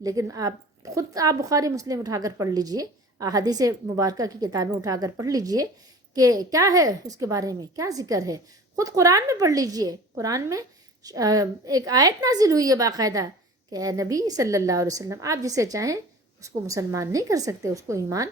لیکن آپ بخاری مسلم اٹھا کر پڑھ لیجئے, احادیث مبارکہ کی کتابیں اٹھا کر پڑھ لیجئے کہ کیا ہے اس کے بارے میں, کیا ذکر ہے. خود قرآن میں پڑھ لیجئے, قرآن میں ایک آیت نازل ہوئی ہے باقاعدہ کہ اے نبی صلی اللہ علیہ وسلم, آپ جسے چاہیں اس کو مسلمان نہیں کر سکتے, اس کو ایمان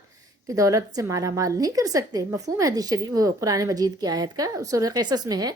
کی دولت سے مالا مال نہیں کر سکتے. مفہوم ہے حدیث شریف قرآن مجید کی آیت کا, سورہ قصص میں ہے.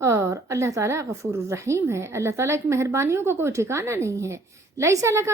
اور اللہ تعالیٰ غفور الرحیم ہے. اللہ تعالیٰ کی مہربانیوں کا کوئی ٹھکانہ نہیں ہے. لیس لک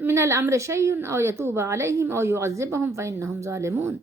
من الامر شیء او یتوب علیہم او یعذبہم فانہم ظالمون.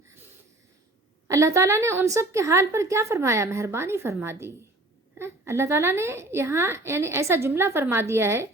اللہ تعالیٰ نے ان سب کے حال پر کیا فرمایا؟ مہربانی فرما دی. اللہ تعالیٰ نے یہاں یعنی ایسا جملہ فرما دیا ہے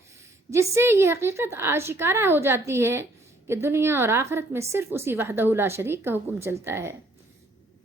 جس سے یہ حقیقت آشکارا ہو جاتی ہے کہ دنیا اور آخرت میں صرف اسی وحدہ لا شریک کا حکم چلتا ہے،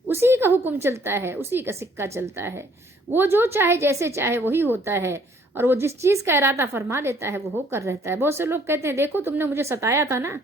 اسی کا حکم چلتا ہے، اسی کا سکہ چلتا ہے، وہ جو چاہے جیسے چاہے وہی ہوتا ہے، اور وہ جس چیز کا ارادہ فرما لیتا ہے وہ ہو کر رہتا ہے۔ بہت سے لوگ کہتے ہیں دیکھو تم نے مجھے ستایا تھا نا،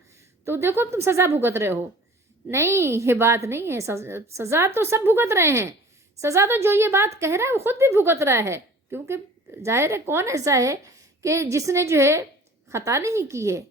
تو دیکھو تم سزا بھگت رہے ہو۔ نہیں، یہ بات نہیں ہے، سزا تو سب بھگت رہے ہیں، سزا تو جو یہ بات کہہ رہا ہے وہ خود بھی بھگت رہا ہے، کیونکہ ظاہر ہے کون ایسا ہے کہ جس نے جو ہے خطا نہیں کی ہے،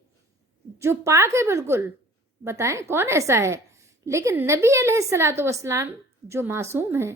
جو پاک ہے بالکل، بتائیں کون ایسا ہے؟ لیکن نبی علیہ الصلوۃ والسلام جو معصوم ہیں،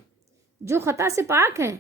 جو خطا سے پاک ہیں،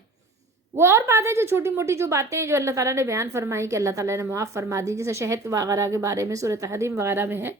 وہ اور بات ہے جو چھوٹی موٹی جو باتیں جو اللہ تعالیٰ نے بیان فرمائی کہ اللہ تعالیٰ نے معاف فرما دی، جیسے شہد وغیرہ کے بارے میں سورہ تحریم وغیرہ میں ہے،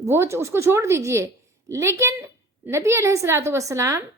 وہ اس کو چھوڑ دیجئے۔ لیکن نبی علیہ الصلوۃ والسلام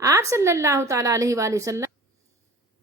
آپ صلی اللہ تعالیٰ علیہ وآلہ وسلم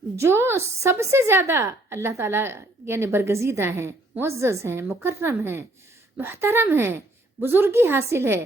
جو سب سے زیادہ اللہ تعالیٰ یعنی برگزیدہ ہیں، معزز ہیں، مکرم ہیں، محترم ہیں، بزرگی حاصل ہے،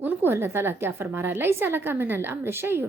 ان کو اللہ تعالیٰ کیا فرما رہا ہے؟ لیس لک من الامر شیء،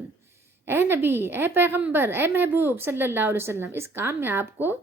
اے نبی، اے پیغمبر، اے محبوب صلی اللہ علیہ وسلم، اس کام میں آپ کو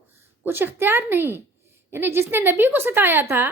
کچھ اختیار نہیں۔ یعنی جس نے نبی کو ستایا تھا،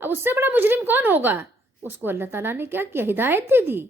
اب اس سے بڑا مجرم کون ہوگا؟ اس کو اللہ تعالیٰ نے کیا کیا؟ ہدایت دے دی،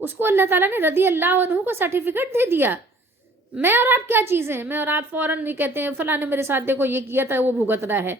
اس کو اللہ تعالیٰ نے رضی اللہ عنہ کو سرٹیفکیٹ دے دیا۔ میں اور آپ کیا چیز ہیں؟ میں اور آپ فوراً بھی کہتے ہیں فلاں نے میرے ساتھ دیکھو یہ کیا تھا، وہ بھگت رہا ہے۔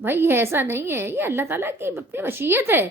بھائی یہ ایسا نہیں ہے، یہ اللہ تعالیٰ کی اپنی مشیت ہے،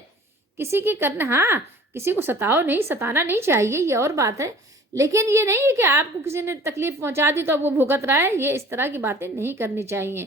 کسی کی کرنا، ہاں کسی کو ستاؤ نہیں، ستانا نہیں چاہیے، یہ اور بات ہے، لیکن یہ نہیں کہ آپ کو کسی نے تکلیف پہنچا دی تو اب وہ بھگت رہا ہے، یہ اس طرح کی باتیں نہیں کرنی چاہیے۔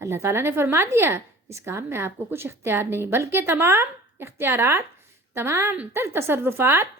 اللہ تعالیٰ نے فرما دیا اس کام میں آپ کو کچھ اختیار نہیں، بلکہ تمام اختیارات، تمام تر تصرفات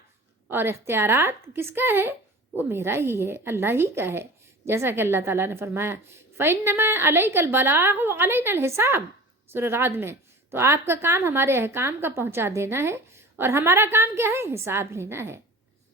اور اختیارات کس کا ہے؟ وہ میرا ہی ہے، اللہ ہی کا ہے، جیسا کہ اللہ تعالیٰ نے فرمایا فَإِنَّمَا عَلَيْكَ الْبَلَاغُ وَعَلَيْنَا الْحِسَابُ، سورہ رعد میں، تو آپ کا کام ہمارے احکام کا پہنچا دینا ہے اور ہمارا کام کیا ہے؟ حساب لینا ہے۔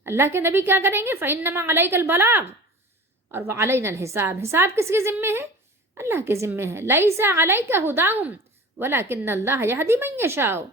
اللہ کے نبی کیا کریں گے؟ فَإِنَّمَا عَلَيْكَ الْبَلَاغُ اور وَعَلَيْنَا الْحِسَابُ، حساب کس کے ذمے ہے؟ اللہ کے ذمے ہے۔ لَيْسَ عَلَيْكَ هُدَاهُمْ وَلَكِنَّ اللَّهَ يَهْدِي مَن يَشَاءُ،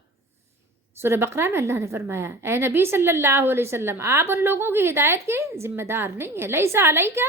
سورہ بقرہ میں اللہ نے فرمایا اے نبی صلی اللہ علیہ وسلم، آپ ان لوگوں کی ہدایت کے ذمہ دار نہیں ہیں۔ لیس علیک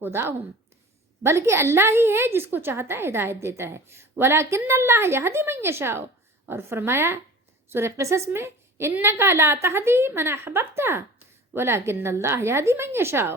ہداہم، بلکہ اللہ ہی ہے جس کو چاہتا ہے ہدایت دیتا ہے۔ ولکن اللہ یہدی من یشاء، اور فرمایا سورہ قصص میں انک لا تہدی من احببت ولکن اللہ یہدی من یشاء،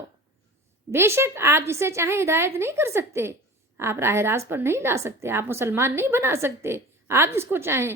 بے شک آپ جسے چاہیں ہدایت نہیں کر سکتے، آپ راہ راست پر نہیں لا سکتے، آپ مسلمان نہیں بنا سکتے، آپ جس کو چاہیں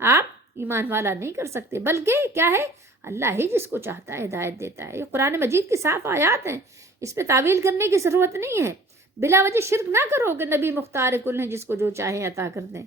آپ ایمان والا نہیں کر سکتے، بلکہ کیا ہے؟ اللہ ہی جس کو چاہتا ہے ہدایت دیتا ہے۔ یہ قرآن مجید کی صاف آیات ہیں، اس پہ تعویل کرنے کی ضرورت نہیں ہے۔ بلا وجہ شرک نہ کرو کہ نبی مختار کل ہیں، جس کو جو چاہیں عطا کر دیں،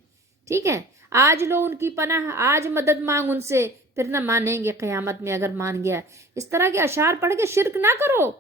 ٹھیک ہے؟ آج لو ان کی پناہ، آج مدد مانگ ان سے، پھر نہ مانیں گے قیامت میں اگر مان گیا۔ اس طرح کے اشعار پڑھ کے شرک نہ کرو،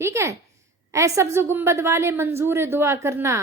ٹھیک ہے؟ اے سبز گنبد والے منظور دعا کرنا،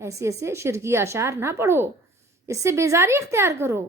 ایسے شرکی اشعار نہ پڑھو، اس سے بیزاری اختیار کرو۔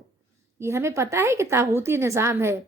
یہ ہمیں پتہ ہے کہ طاغوتی نظام ہے،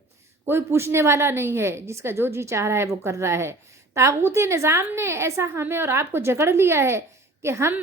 کوئی پوچھنے والا نہیں ہے، جس کا جو جی چاہ رہا ہے وہ کر رہا ہے۔ طاغوتی نظام نے ایسا ہمیں اور آپ کو جکڑ لیا ہے کہ ہم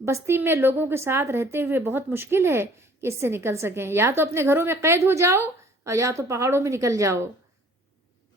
بستی میں لوگوں کے ساتھ رہتے ہوئے بہت مشکل ہے کہ اس سے نکل سکیں، یا تو اپنے گھروں میں قید ہو جاؤ اور یا تو پہاڑوں میں نکل جاؤ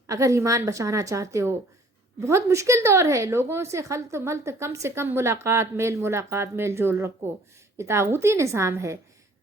اگر ایمان بچانا چاہتے ہو۔ بہت مشکل دور ہے، لوگوں سے خلط ملط، کم سے کم ملاقات، میل جول رکھو، یہ طاغوتی نظام ہے۔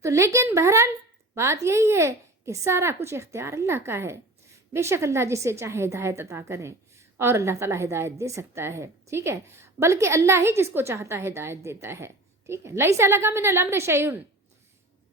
تو لیکن بہرحال بات یہی ہے کہ سارا کچھ اختیار اللہ کا ہے، بے شک اللہ جسے چاہے ہدایت عطا کریں، اور اللہ تعالیٰ ہدایت دے سکتا ہے، ٹھیک ہے؟ بلکہ اللہ ہی جس کو چاہتا ہے ہدایت دیتا ہے، ٹھیک ہے؟ لیس لک من الامر شیء،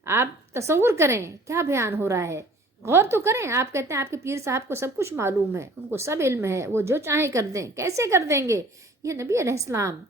آپ تصور کریں کیا بیان ہو رہا ہے، غور تو کریں۔ آپ کہتے ہیں آپ کے پیر صاحب کو سب کچھ معلوم ہے، ان کو سب علم ہے، وہ جو چاہیں کر دیں، کیسے کر دیں گے؟ یہ نبی علیہ السلام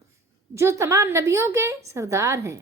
جو تمام نبیوں کے سردار ہیں۔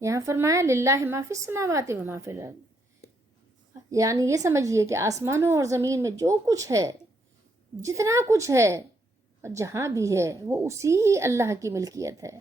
یہاں فرمایا للہ ما فی السماوات و ما فی الارض، یعنی یہ سمجھیے کہ آسمانوں اور زمین میں جو کچھ ہے، جتنا کچھ ہے اور جہاں بھی ہے، وہ اسی اللہ کی ملکیت ہے،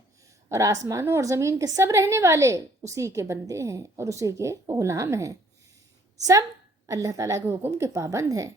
اور آسمانوں اور زمین کے سب رہنے والے اسی کے بندے ہیں اور اسی کے غلام ہیں، سب اللہ تعالیٰ کے حکم کے پابند ہیں۔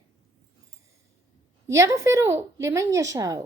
یغفر لمن یشاء،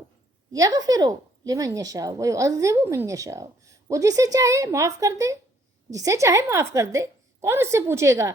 یغفر لمن یشاء ویعذب من یشاء، وہ جسے چاہے معاف کر دے، جسے چاہے معاف کر دے۔ کون اس سے پوچھے گا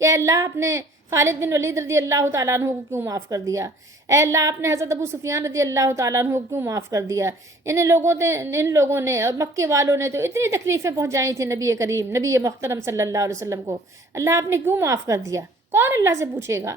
کہ اللہ اپنے خالد بن ولید رضی اللہ تعالیٰ عنہ کو کیوں معاف کر دیا؟ اے اللہ آپ نے حضرت ابو سفیان رضی اللہ تعالیٰ عنہ کو کیوں معاف کر دیا؟ ان لوگوں نے اور مکے والوں نے تو اتنی تکلیفیں پہنچائی تھیں نبی کریم نبی محترم صلی اللہ علیہ وسلم کو، اللہ آپ نے کیوں معاف کر دیا؟ کون اللہ سے پوچھے گا؟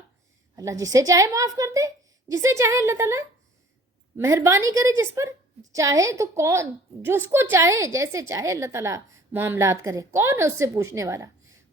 اللہ جسے چاہے معاف کر دے، جسے چاہے اللہ تعالیٰ مہربانی کرے، جس پر چاہے تو کون، جو اس کو چاہے جیسے چاہے اللہ تعالیٰ معاملات کرے۔ کون ہے اس سے پوچھنے والا؟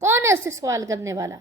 کون ہے اس سے سوال کرنے والا؟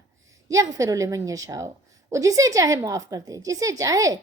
یغفر لمن یشاء، وہ جسے چاہے معاف کر دے، جسے چاہے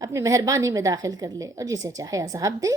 اپنی مہربانی میں داخل کر لے، اور جسے چاہے عذاب دے۔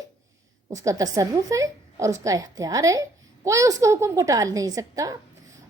اس کا تصرف ہے اور اس کا اختیار ہے، کوئی اس کے حکم کو ٹال نہیں سکتا،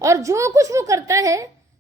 اور جو کچھ وہ کرتا ہے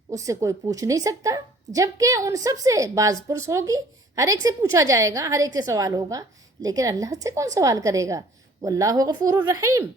اس سے کوئی پوچھ نہیں سکتا، جبکہ ان سب سے باز پرس ہوگی، ہر ایک سے پوچھا جائے گا، ہر ایک سے سوال ہوگا، لیکن اللہ سے کون سوال کرے گا؟ واللہ غفور الرحیم،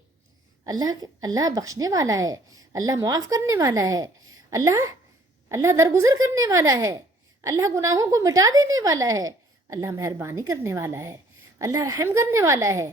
اللہ بخشنے والا ہے، اللہ معاف کرنے والا ہے، اللہ درگزر کرنے والا ہے، اللہ گناہوں کو مٹا دینے والا ہے، اللہ مہربانی کرنے والا ہے، اللہ رحم کرنے والا ہے۔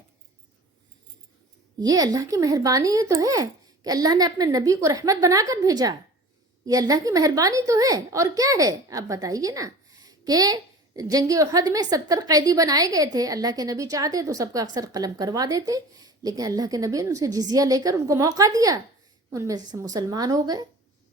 یہ اللہ کی مہربانی یہ تو ہے کہ اللہ نے اپنے نبی کو رحمت بنا کر بھیجا، یہ اللہ کی مہربانی تو ہے۔ اور کیا ہے آپ بتائیے نا، کہ جنگ احد میں 70 قیدی بنائے گئے تھے، اللہ کے نبی چاہتے تو سب کا اکثر قلم کروا دیتے، لیکن اللہ کے نبی نے ان سے جزیہ لے کر ان کو موقع دیا، ان میں سے مسلمان ہو گئے۔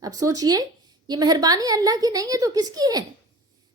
اب سوچئے یہ مہربانی اللہ کی نہیں ہے تو کس کی ہے؟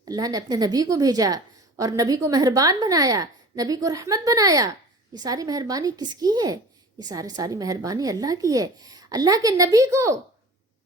اللہ نے اپنے نبی کو بھیجا اور نبی کو مہربان بنایا، نبی کو رحمت بنایا، یہ ساری مہربانی کس کی ہے؟ یہ ساری مہربانی اللہ کی ہے۔ اللہ کے نبی کو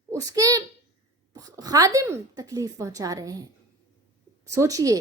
اس کے خادم تکلیف پہنچا رہے ہیں، سوچئے،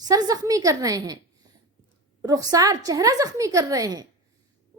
سر زخمی کر رہے ہیں، رخسار چہرہ زخمی کر رہے ہیں،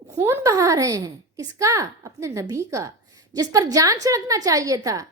خون بہا رہے ہیں، کس کا؟ اپنے نبی کا، جس پر جان چھڑکنا چاہیے تھا،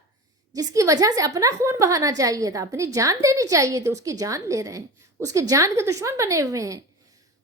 جس کی وجہ سے اپنا خون بہانا چاہیے تھا، اپنی جان دینی چاہیے تھی، اس کی جان لے رہے ہیں، اس کی جان کے دشمن بنے ہوئے ہیں،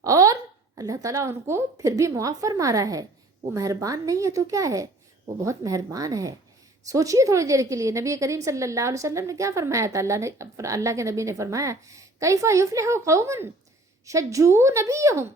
اور اللہ تعالیٰ ان کو پھر بھی معاف فرما رہا ہے۔ وہ مہربان نہیں ہے تو کیا ہے؟ وہ بہت مہربان ہے۔ سوچئے تھوڑی دیر کے لیے، نبی کریم صلی اللہ علیہ وسلم نے کیا فرمایا تھا؟ اللہ کے نبی نے فرمایا کیف یفلح قوم شجوا نبیہم،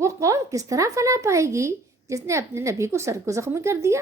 وہ قوم کس طرح فلاح پائے گی جس نے اپنے نبی کو سر کو زخمی کر دیا،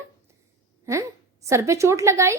سر پہ چوٹ لگائی،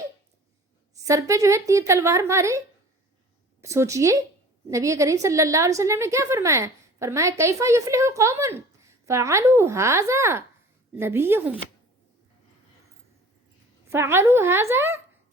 سر پہ جو ہے تیر تلوار مارے۔ سوچئے نبی کریم صلی اللہ علیہ وسلم نے کیا فرمایا کیف یفلح قوم فعلوا ھذا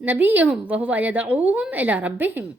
نبیہم وہو یدعوہم الی ربہم،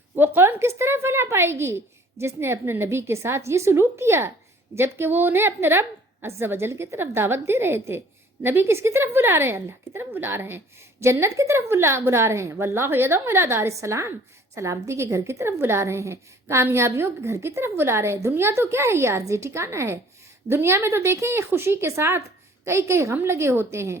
وہ قوم کس طرح فلاح پائے گی جس نے اپنے نبی کے ساتھ یہ سلوک کیا، جبکہ وہ انہیں اپنے رب عز و جل کی طرف دعوت دے رہے تھے۔ نبی کس کی طرف بلا رہے ہیں؟ اللہ کی طرف بلا رہے ہیں، جنت کی طرف بلا رہے ہیں، واللہ یدعو الی دار السلام، سلامتی کے گھر کی طرف بلا رہے ہیں، کامیابیوں کے گھر کی طرف بلا رہے ہیں۔ دنیا تو کیا ہے؟ یہ عارضی ٹھکانہ ہے۔ دنیا میں تو دیکھیں یہ خوشی کے ساتھ کئی غم لگے ہوتے ہیں،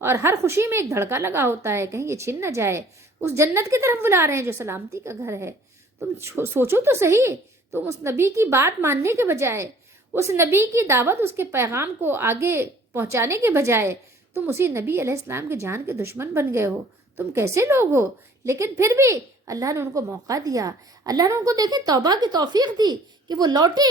اور ہر خوشی میں ایک دھڑکا لگا ہوتا ہے کہیں یہ چھن نہ جائے۔ اس جنت کی طرف بلا رہے ہیں جو سلامتی کا گھر ہے۔ تم سوچو تو صحیح، تم اس نبی کی بات ماننے کے بجائے، اس نبی کی دعوت، اس کے پیغام کو آگے پہنچانے کے بجائے تم اسی نبی علیہ السلام کے جان کے دشمن بن گئے ہو۔ تم کیسے لوگ ہو؟ لیکن پھر بھی اللہ نے ان کو موقع دیا، اللہ نے ان کو دیکھیں توبہ کی توفیق دی کہ وہ لوٹے،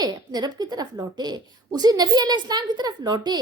اپنے رب کی طرف لوٹے، اسی نبی علیہ السلام کی طرف لوٹے،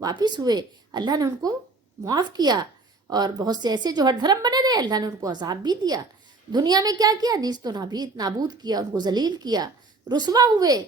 واپس ہوئے، اللہ نے ان کو معاف کیا۔ اور بہت سے ایسے جو ہر دھرم بنے رہے، اللہ نے ان کو عذاب بھی دیا۔ دنیا میں کیا کیا؟ نیست و نابود کیا، ان کو ذلیل کیا، رسوا ہوئے،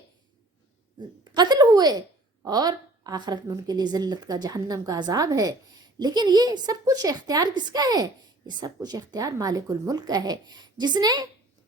قتل ہوئے، اور آخرت میں ان کے لیے ذلت کا، جہنم کا عذاب ہے۔ لیکن یہ سب کچھ اختیار کس کا ہے؟ یہ سب کچھ اختیار مالک الملک کا ہے، جس نے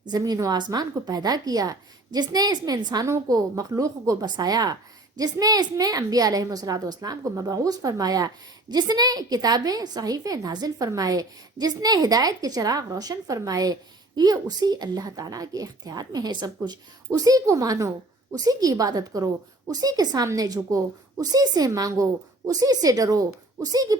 زمین و آسمان کو پیدا کیا، جس نے اس میں انسانوں کو، مخلوق کو بسایا، جس نے اس میں انبیاء علیہ السلام کو مبعوث فرمایا، جس نے کتابیں صحیفے نازل فرمائے، جس نے ہدایت کے چراغ روشن فرمائے۔ یہ اسی اللہ تعالیٰ کے اختیار میں ہے سب کچھ۔ اسی کو مانو، اسی کی عبادت کرو، اسی کے سامنے جھکو، اسی سے مانگو، اسی سے ڈرو، اسی کی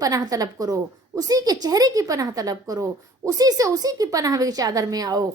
پناہ طلب کرو، اسی کے چہرے کی پناہ طلب کرو، اسی کی پناہ کی چادر میں آؤ۔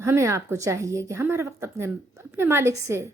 ہمیں آپ کو چاہیے کہ ہم ہر وقت اپنے مالک سے،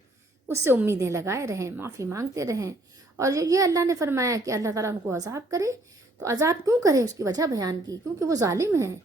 اس سے امیدیں لگائے رہیں، معافی مانگتے رہیں۔ اور یہ اللہ نے فرمایا کہ اللہ تعالیٰ ان کو عذاب کرے، تو عذاب کیوں کرے؟ اس کی وجہ بیان کی، کیونکہ وہ ظالم ہیں،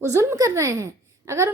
وہ ظلم کر رہے ہیں۔ اگر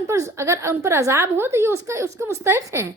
ان پر عذاب ہو تو یہ اس کے مستحق ہیں۔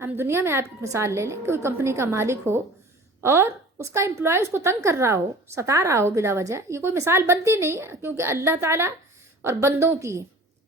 ہم دنیا میں آپ کی مثال لے لیں، کوئی کمپنی کا مالک ہو اور اس کا امپلائی اس کو تنگ کر رہا ہو، ستا رہا ہو بلا وجہ، یہ کوئی مثال بنتی نہیں ہے، کیونکہ اللہ تعالیٰ اور بندوں کی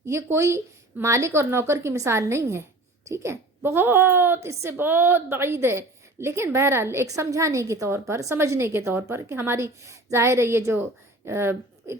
یہ کوئی مالک اور نوکر کی مثال نہیں ہے، ٹھیک ہے، بہت اس سے بہت بعید ہے. لیکن بہرحال ایک سمجھانے کے طور پر، سمجھنے کے طور پر کہ ہماری ظاہر ہے یہ جو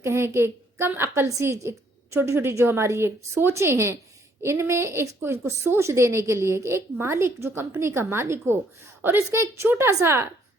کہیں کہ کم عقل سی چھوٹی چھوٹی جو ہماری ایک سوچیں ہیں، ان میں ایک کو سوچ دینے کے لیے کہ ایک مالک جو کمپنی کا مالک ہو اور اس کا ایک چھوٹا سا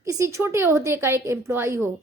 کسی چھوٹے عہدے کا ایک امپلائی ہو،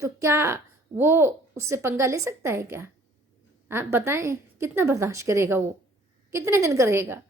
تو کیا وہ اس سے پنگا لے سکتا ہے کیا؟ آپ بتائیں کتنا برداشت کرے گا وہ، کتنے دن کرے گا،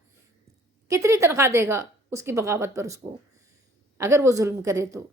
کتنی تنخواہ دے گا اس کی بغاوت پر اس کو، اگر وہ ظلم کرے تو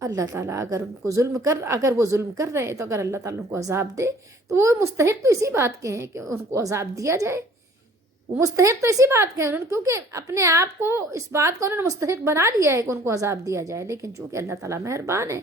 اللہ تعالیٰ اگر وہ ظلم کر رہے ہیں تو اگر اللہ تعالیٰ ان کو عذاب دے تو وہ مستحق تو اسی بات کے ہیں کہ ان کو عذاب دیا جائے. وہ مستحق تو اسی بات کے ہیں کیونکہ اپنے آپ کو اس بات کا انہوں نے مستحق بنا لیا ہے کہ ان کو عذاب دیا جائے. لیکن چونکہ اللہ تعالیٰ مہربان ہے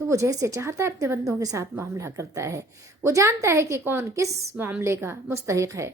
تو وہ جیسے چاہتا ہے اپنے بندوں کے ساتھ معاملہ کرتا ہے. وہ جانتا ہے کہ کون کس معاملے کا مستحق ہے.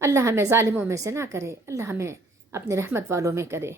اللہ ہمیں ظالموں میں سے نہ کرے، اللہ ہمیں اپنی رحمت والوں میں کرے.